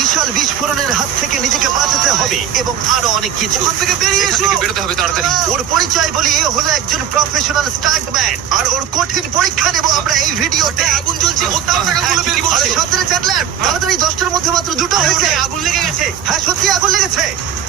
বিশাল বিস্ফোরণের হাত থেকে নিজেকে বাঁচাতে হবে এবং আরো অনেক কিছু। ওখান থেকে বেরিয়ে এখান এসো। থেকে বেরোতে হবে তাড়াতাড়ি। ওর পরিচয় বলি, এ হলো একজন প্রফেশনাল স্টান্টম্যান, আর ওর কঠিন পরীক্ষা নেব আমরা এই ভিডিওতে। আগুন জ্বলছে, ও তাও টাকাগুলো বের করছে। আরে সাবধানে চ্যাটলার, তাড়াতাড়ি 10টার মধ্যে মাত্র 2টো হয়েছে। আগুন লেগে গেছে। হ্যাঁ সত্যি আগুন লেগেছে।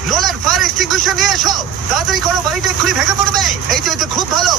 নোলান ফায়ার এক্সটিংগুইশার নিয়ে এসো, তাড়াতাড়ি করো, বাড়িটা এক্ষুনি ভেঙে পড়বে। এই তো খুব ভালো।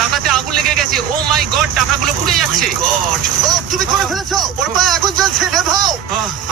টাকাতে আগুন লেগে গেছে। ও মাই গড, টাকাগুলো পুড়ে যাচ্ছে। ও তুমি করে ফেলেছো, ওর পায়ে আগুন জ্বলছে, নেভাও।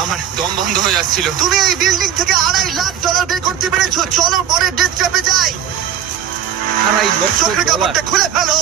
আমার দম বন্ধ হয়ে যাচ্ছিল। তুমি এই বিল্ডিং থেকে $2.5 লাখ বের করতে পেরেছো। চলো পরের ডেথ ট্র্যাপে যাই। চোখের কাপড়টা খুলে ফেলো।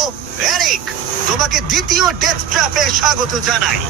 এরিক, তোমাকে দ্বিতীয় ডেথ ট্র্যাপে স্বাগত জানাই।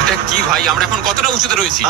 এটা কি ভাই, আমরা এখন কতটা উঁচুতে রয়েছি?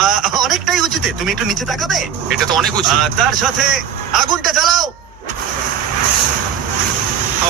অনেকটাই উঁচুতে, তুমি একটু নিচে তাকাবে। এটা তো অনেক উঁচু। তার সাথে আগুনটা জ্বালাও।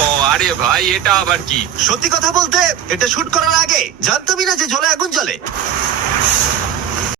ও আরে ভাই, এটা আবার কি? সত্যি কথা বলতে এটা শুট করার আগে জানতামই না যে জলে আগুন জ্বলে।